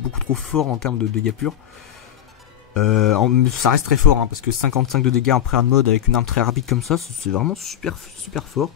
beaucoup trop fort en termes de dégâts purs. Ça reste très fort, hein, parce que 55 de dégâts en pré-hard mode avec une arme très rapide comme ça, c'est vraiment super fort.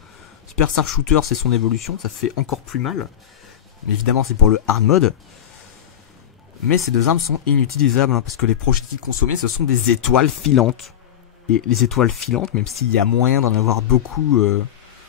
Super Star Shooter c'est son évolution, ça fait encore plus mal. Mais évidemment c'est pour le hard mode. Mais ces deux armes sont inutilisables, hein, parce que les projectiles consommés ce sont des étoiles filantes. Et les étoiles filantes, même s'il y a moyen d'en avoir beaucoup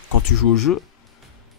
quand tu joues au jeu,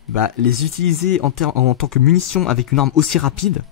bah, les utiliser en tant que munition avec une arme aussi rapide,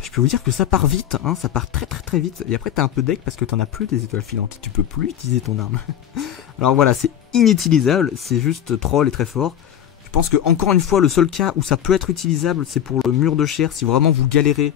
je peux vous dire que ça part vite, hein, ça part très vite. Et après t'as un peu deck parce que t'en as plus des étoiles filantes, tu peux plus utiliser ton arme. Alors voilà, c'est inutilisable, c'est juste troll et très fort. Je pense que encore une fois le seul cas où ça peut être utilisable c'est pour le mur de chair, si vraiment vous galérez.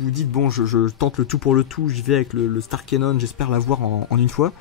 Vous vous dites bon je tente le tout pour le tout, j'y vais avec le Star Cannon, j'espère l'avoir en une fois.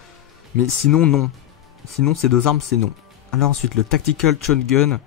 Mais sinon non, sinon ces deux armes c'est non. Alors ensuite le Tactical Shotgun,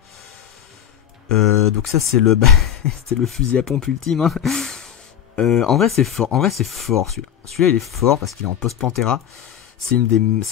donc ça c'est le c'est le fusil à pompe ultime, hein. En vrai c'est fort, celui-là. Celui-là il est fort parce qu'il est en post-Plantera. C'est un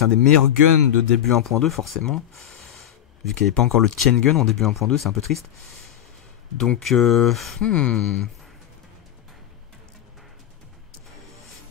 des meilleurs guns de début 1.2 forcément. Vu qu'il n'y avait pas encore le chain gun en début 1.2, c'est un peu triste. Donc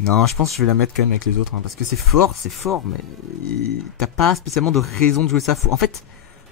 non, je pense que je vais la mettre quand même avec les autres, hein, parce que c'est fort, mais t'as pas spécialement de raison de jouer ça. En fait,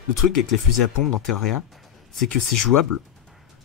le truc avec les fusils à pompe dans Terraria, c'est que c'est jouable,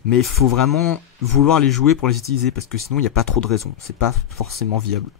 mais il faut vraiment vouloir les jouer pour les utiliser, parce que sinon il n'y a pas trop de raison, c'est pas forcément viable.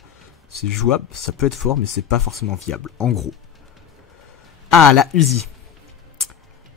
C'est jouable, ça peut être fort, mais c'est pas forcément viable, en gros. Ah, la Uzi.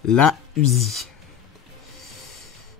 La Uzi.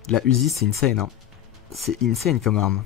La Uzi, c'est insane, hein. C'est insane comme arme.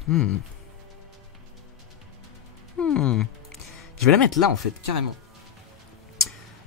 Je vais la mettre là en fait, carrément.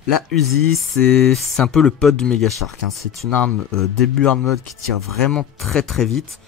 La Uzi, c'est un peu le pote du Mega Shark, hein. C'est une arme début hard mode qui tire vraiment très vite,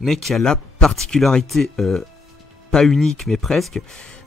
mais qui a la particularité, pas unique mais presque,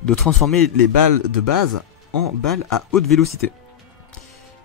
de transformer les balles de base en balles à haute vélocité.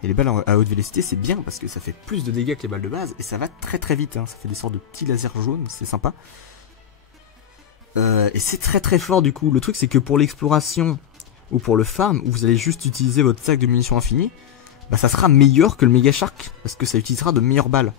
Et les balles à haute vélocité c'est bien parce que ça fait plus de dégâts que les balles de base et ça va très vite, hein. Ça fait des sortes de petits lasers jaunes, c'est sympa. Et c'est très fort du coup. Le truc c'est que pour l'exploration ou pour le farm où vous allez juste utiliser votre sac de munitions infini, bah ça sera meilleur que le Mega Shark parce que ça utilisera de meilleures balles.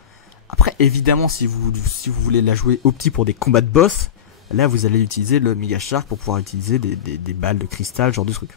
Après évidemment si vous voulez la jouer au petit pour des combats de boss, là vous allez utiliser le Mega Shark pour pouvoir utiliser des balles de cristal, genre de trucs.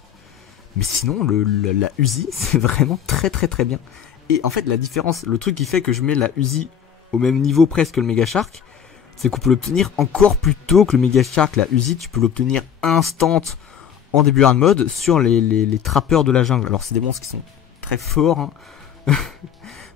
Mais sinon la Uzi c'est vraiment très bien. Et en fait la différence, le truc qui fait que je mets la Uzi au même niveau presque que le Mega Shark, c'est qu'on peut l'obtenir encore plus tôt que le Mega Shark. La Uzi, tu peux l'obtenir instant en début hard mode sur les trappeurs de la jungle. Alors c'est des monstres qui sont très forts, hein.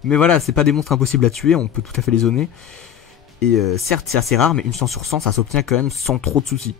Mais voilà, c'est pas des monstres impossibles à tuer, on peut tout à fait les zoner. Et certes c'est assez rare, mais une chance sur 100 ça s'obtient quand même sans trop de soucis.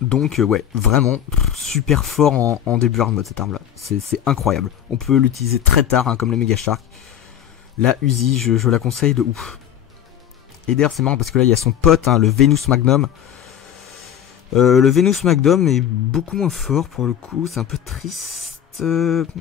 Donc ouais, vraiment super fort en début hard mode cette arme là, c'est incroyable. On peut l'utiliser très tard, hein, comme les Mega Shark. La Uzi, je la conseille de ouf. Et d'ailleurs c'est marrant parce que là il y a son pote, hein, le Venus Magnum. Le Venus Magnum est beaucoup moins fort pour le coup, c'est un peu triste. Je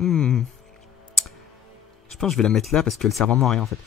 pense que je vais la mettre là parce qu'elle sert vraiment à rien en fait.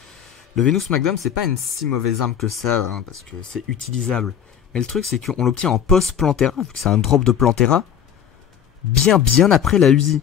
Le Venus Magnum c'est pas une si mauvaise arme que ça, hein, parce que c'est utilisable. Mais le truc c'est qu'on l'obtient en post-Plantera, vu que c'est un drop de Plantera, bien après la Uzi.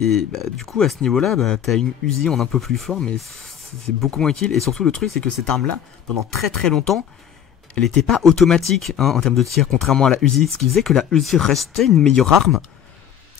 Et bah, du coup, à ce niveau-là, bah, t'as une Uzi en un peu plus fort, mais c'est beaucoup moins utile. Et surtout, le truc, c'est que cette arme-là, pendant très très longtemps, elle n'était pas automatique hein, en termes de tir, contrairement à la Uzi. Ce qui faisait que la Uzi restait une meilleure arme,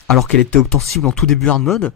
alors qu'elle était obtensible en tout début hard mode,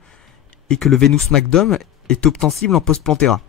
et que le Venus Magnum est obtensible en post-Plantera.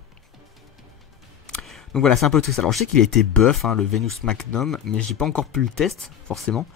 Donc voilà, c'est un peu triste. Alors je sais qu'il a été buff, hein, le Venus Magnum, mais j'ai pas encore pu le test, forcément.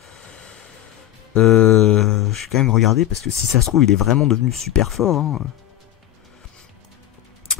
Je vais quand même regarder, parce que si ça se trouve, il est vraiment devenu super fort. Hein.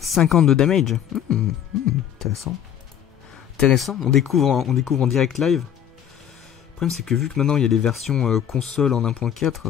50 de damage. Intéressant. Intéressant, on découvre en direct live. Le problème c'est que vu que maintenant il y a les versions console en 1.4,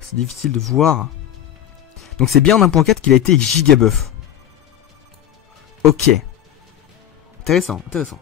c'est difficile de voir. Donc c'est bien en 1.4 qu'il a été giga buff. Ok. Intéressant, intéressant.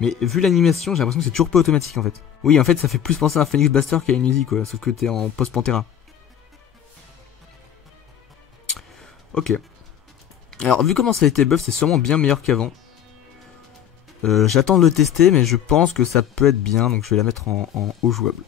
Mais vu l'animation, j'ai l'impression que c'est toujours pas automatique en fait. Oui, en fait ça fait plus penser à un Phoenix Blaster qu'à une Uzi quoi, sauf que t'es en post-Pantera. Ok. Alors vu comment ça a été buff, c'est sûrement bien meilleur qu'avant. J'attends de le tester, mais je pense que ça peut être bien, donc je vais la mettre en haut jouable.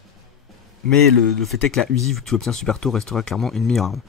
Mais le fait est que la Uzi, vu que tu l'obtiens super tôt, restera clairement une meilleure arme.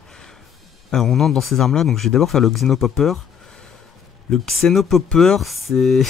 Alors on entre dans ces armes là, donc je vais d'abord faire le Xenopopper. Le Xenopopper, c'est...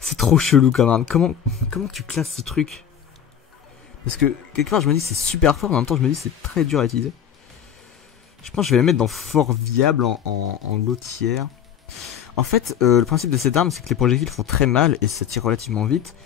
c'est trop chelou quand même. Comment tu classes ce truc? Parce que quelque part je me dis c'est super fort, mais en même temps je me dis c'est très dur à utiliser. Je pense que je vais la mettre dans fort viable en lotière. En fait, le principe de cette arme, c'est que les projectiles font très mal et ça tire relativement vite.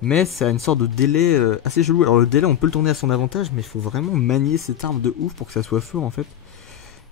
Mais ça a une sorte de délai assez chelou. Alors le délai, on peut le tourner à son avantage, mais il faut vraiment manier cette arme de ouf pour que ça soit fort en fait.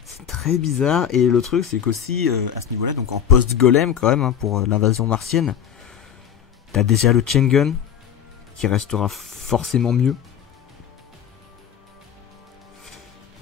C'est très bizarre. Et le truc, c'est qu'aussi, à ce niveau-là, donc en post-golem quand même, hein, pour l'invasion martienne, t'as déjà le chain gun, qui restera forcément mieux.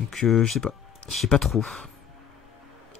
Donc je sais pas. Je sais pas trop.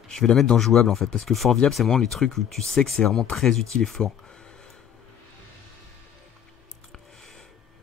Je vais la mettre dans jouable en fait, parce que fort viable c'est vraiment les trucs où tu sais que c'est vraiment très utile et fort.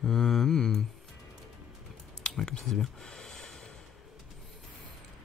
Ouais, comme ça c'est bien.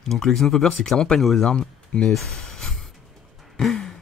Donc le Xenopopper c'est clairement pas une mauvaise arme, mais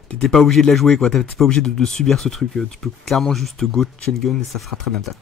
t'étais pas obligé de la jouer quoi, t'es pas obligé de subir ce truc, tu peux clairement juste go chain gun et ça fera très bien ça.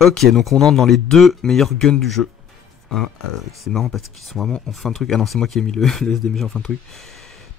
Ok, donc on entre dans les deux meilleurs guns du jeu. Hein, c'est marrant parce qu'ils sont vraiment en fin de truc. Ah non, c'est moi qui ai mis le SDMG en fin de truc.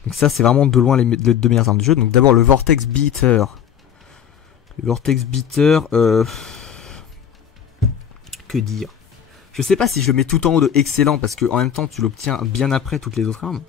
Donc ça, c'est vraiment de loin les deux meilleures armes du jeu. Donc d'abord le Vortex Beater. Le Vortex Beater, que dire? Je sais pas si je le mets tout en haut de excellent parce que en même temps tu l'obtiens bien après toutes les autres armes.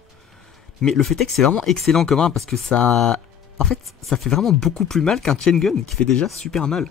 Mais le fait est que c'est vraiment excellent comme arme parce que ça... En fait, ça fait vraiment beaucoup plus mal qu'un chain gun qui fait déjà super mal.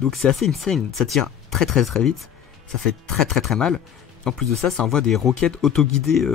Donc c'est assez insane. Ça tire très très très vite. Ça fait très très très mal. En plus de ça, ça envoie des roquettes auto-guidées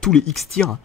tous les X tirs.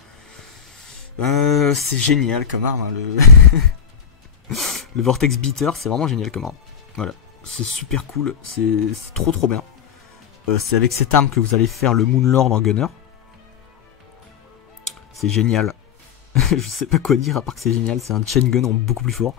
C'est génial comme arme. Hein, le Vortex Beater, c'est vraiment génial comme arme. Voilà, c'est super cool. C'est trop trop bien. C'est avec cette arme que vous allez faire le Moonlord en gunner. C'est génial. Je sais pas quoi dire à part que c'est génial. C'est un chain gun en beaucoup plus fort.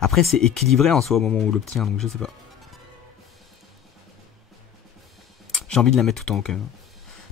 Après c'est équilibré en soi au moment où on l'obtient, donc je sais pas. J'ai envie de la mettre tout en haut quand même.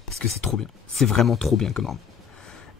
Parce que c'est trop bien. C'est vraiment trop bien comme arme.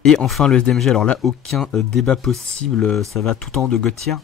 Et enfin le SDMG, alors là aucun débat possible, ça va tout en haut de God tier.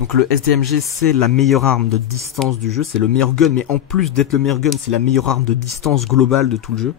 Donc le SDMG c'est la meilleure arme de distance du jeu, c'est le meilleur gun, mais en plus d'être le meilleur gun, c'est la meilleure arme de distance globale de tout le jeu.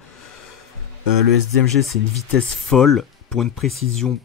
Le SDMG c'est une vitesse folle, pour une précision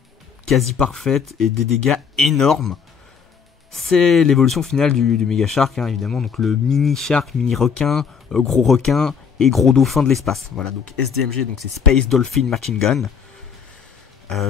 quasi parfaite et des dégâts énormes. C'est l'évolution finale du Mega Shark, hein, évidemment. Donc le mini Shark, mini requin, gros requin et gros dauphin de l'espace. Voilà, donc SDMG, donc c'est Space Dolphin Machine Gun.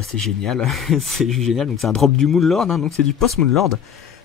C'est génial, c'est juste génial. Donc c'est un drop du Moonlord, hein, donc c'est du post-Moonlord.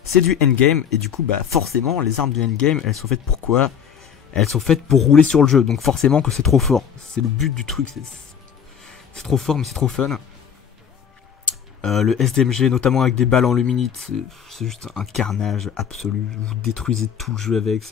C'est du endgame, et du coup, bah forcément, les armes du endgame, elles sont faites pour quoi? Elles sont faites pour rouler sur le jeu, donc forcément que c'est trop fort. C'est le but du truc, c'est trop fort, mais c'est trop fun. Le SDMG, notamment avec des balles en luminite, c'est juste un carnage absolu. Vous détruisez tout le jeu avec.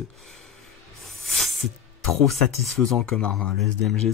C'est trop satisfaisant comme arme. Hein. Le SDMG,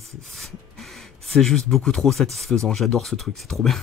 c'est juste beaucoup trop satisfaisant. J'adore ce truc, c'est trop bien.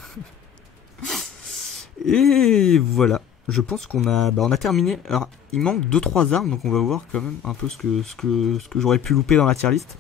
Et voilà. Je pense qu'on a, on a terminé. Alors, il manque 2-3 armes, donc on va voir quand même un peu ce que j'aurais pu louper dans la tier list.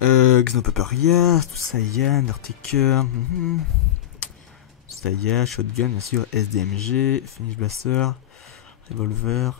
Xenopopper, yes, tout ça y est, Undertaker, tout ça y est, Shotgun, bien sûr, SDMG, Finish Blaster. Revolver.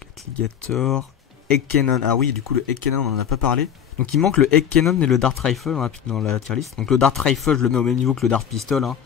Gatligator. Egg Cannon. Ah oui, du coup, le Egg Cannon, on en a pas parlé. Donc il manque le Egg Cannon et le Dart Rifle dans la tier list. Donc le Dart Rifle, je le mets au même niveau que le Dart Pistol. Hein.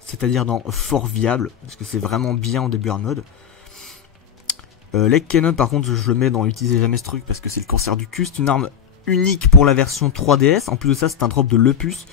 C'est-à-dire dans fort viable. Parce que c'est vraiment bien en début hard mode. L'Egg Cannon, par contre, je le mets dans utilisez jamais ce truc parce que c'est le cancer du cul. C'est une arme unique pour la version 3DS. En plus de ça, c'est un drop de l'Opus.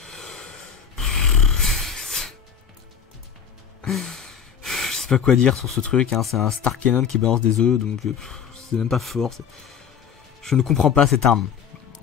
Je sais pas quoi dire sur ce truc. Hein. C'est un Star Cannon qui balance des œufs. Donc c'est même pas fort. Je ne comprends pas cette arme.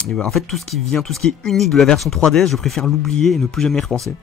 Et voilà. En fait, tout ce qui est unique de la version 3DS, je préfère l'oublier et ne plus jamais y repenser.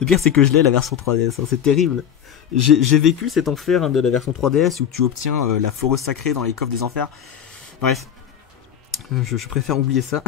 Le pire, c'est que je l'ai la version 3DS. Hein. C'est terrible. J'ai vécu cet enfer de la version 3DS où tu obtiens la foreuse sacrée dans les coffres des enfers. Bref. Je préfère oublier ça.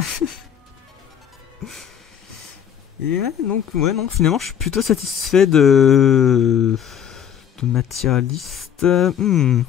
Et ouais, donc, non, finalement, je suis plutôt satisfait de ma tier list. Je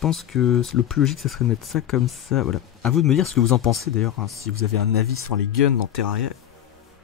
pense que le plus logique, ça serait de mettre ça comme ça. Voilà. À vous de me dire ce que vous en pensez d'ailleurs, hein, si vous avez un avis sur les guns dans Terraria,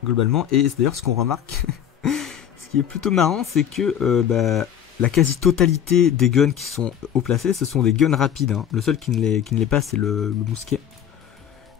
globalement. Et c'est d'ailleurs ce qu'on remarque. Ce qui est plutôt marrant, c'est que la quasi-totalité des guns qui sont haut placés, ce sont des guns rapides. Hein. Le seul qui ne l'est pas, c'est le mousquet.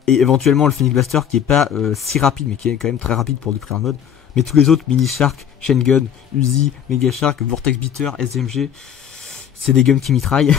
Et éventuellement le Phoenix Blaster qui est pas si rapide, mais qui est quand même très rapide pour du pré-hard mode. Mais tous les autres, Mini Shark, Chain Gun, Uzi, Mega Shark, Vortex Beater, SMG, c'est des guns qui mitraillent.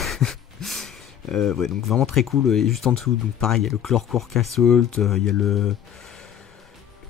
Ouais, donc vraiment très cool. Et juste en dessous, donc pareil, il y a le Chlorcork Assault, il y a le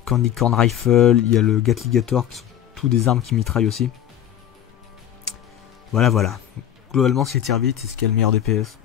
Candy Corn Rifle, il y a le Gatligator, qui sont tous des armes qui mitraillent aussi. Voilà. Globalement, si tire vite, c'est ce qui a le meilleur DPS.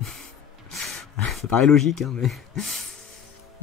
Ça paraît logique, hein, mais...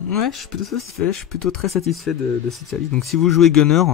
Ouais, je suis plutôt satisfait, je suis plutôt très satisfait de cette série. Donc si vous jouez Gunner,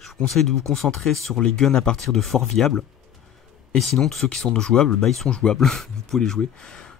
je vous conseille de vous concentrer sur les guns à partir de fort viables. Et sinon, tous ceux qui sont jouables, ils sont jouables, vous pouvez les jouer.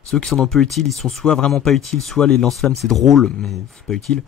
Ceux qui sont un peu utiles, ils sont soit vraiment pas utiles, soit les lance-flammes c'est drôle, mais c'est pas utile.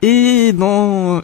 Et dans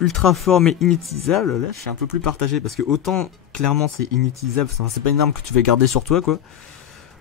ultra fort mais inutilisable, là je suis un peu plus partagé, parce que autant clairement c'est inutilisable, c'est pas une arme que tu vas garder sur toi quoi.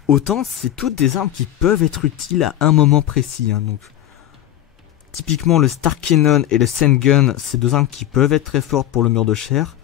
Autant c'est toutes des armes qui peuvent être utiles à un moment précis, hein, donc... Typiquement le Star Cannon et le Sand Gun, c'est deux armes qui peuvent être très fortes pour le mur de chair.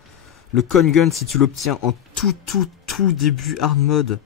Le Con Gun, si tu l'obtiens en tout début hard mode,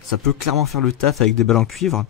ça peut clairement faire le taf avec des balles en cuivre.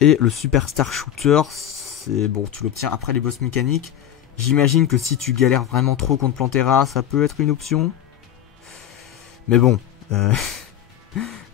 Et le Super Star Shooter, c'est bon, tu l'obtiens après les boss mécaniques. J'imagine que si tu galères vraiment trop contre Plantera, ça peut être une option. Mais bon,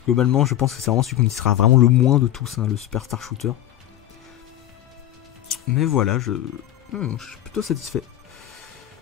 globalement, je pense que c'est vraiment celui qu'on y sera vraiment le moins de tous, hein, le Super Star Shooter. Mais voilà, je suis plutôt satisfait.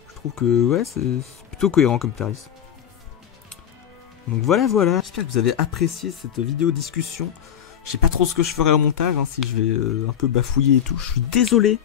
Je trouve que ouais, c'est plutôt cohérent comme tarif. Donc voilà. J'espère que vous avez apprécié cette vidéo discussion. Je sais pas trop ce que je ferai au montage, hein, si je vais un peu bafouiller et tout. Je suis désolé.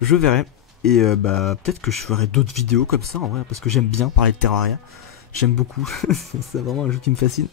Je verrai. Et peut-être que je ferai d'autres vidéos comme ça en vrai, parce que j'aime bien parler de Terraria. J'aime beaucoup. C'est vraiment un jeu qui me fascine.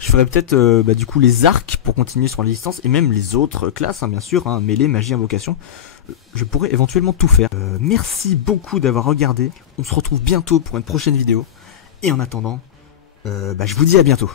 Je ferai peut-être du coup les arcs pour continuer sur les licences et même les autres classes, hein, bien sûr, hein, mêlée, magie, invocation. Je pourrais éventuellement tout faire. Merci beaucoup d'avoir regardé. On se retrouve bientôt pour une prochaine vidéo. Et en attendant, je vous dis à bientôt.